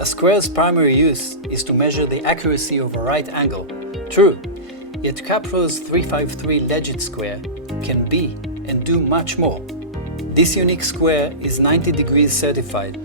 A square's primary use is to measure the accuracy of a right angle. True, yet Kapro's 353 legit square can be and do much more. This unique square is 90 degrees certified,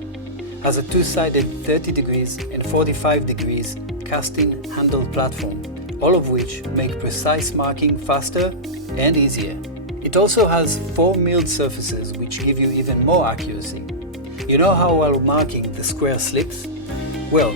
has a two-sided 30 degrees and 45 degrees casting handled platform, all of which make precise marking faster and easier. It also has 4 milled surfaces which give you even more accuracy. You know how while marking the square slips? Well,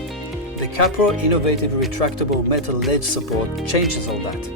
the Kapro innovative retractable metal ledge support changes all that.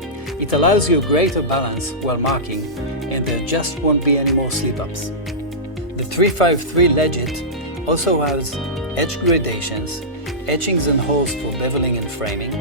It allows you greater balance while marking, and there just won't be any more slip-ups. The 353 Legit also has edge gradations, etchings and holes for beveling and framing,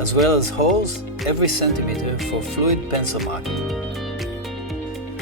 as well as holes every centimeter for fluid pencil marking.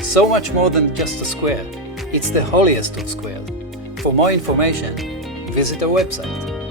So much more than just a square. It's the holiest of squares. For more information, visit our website.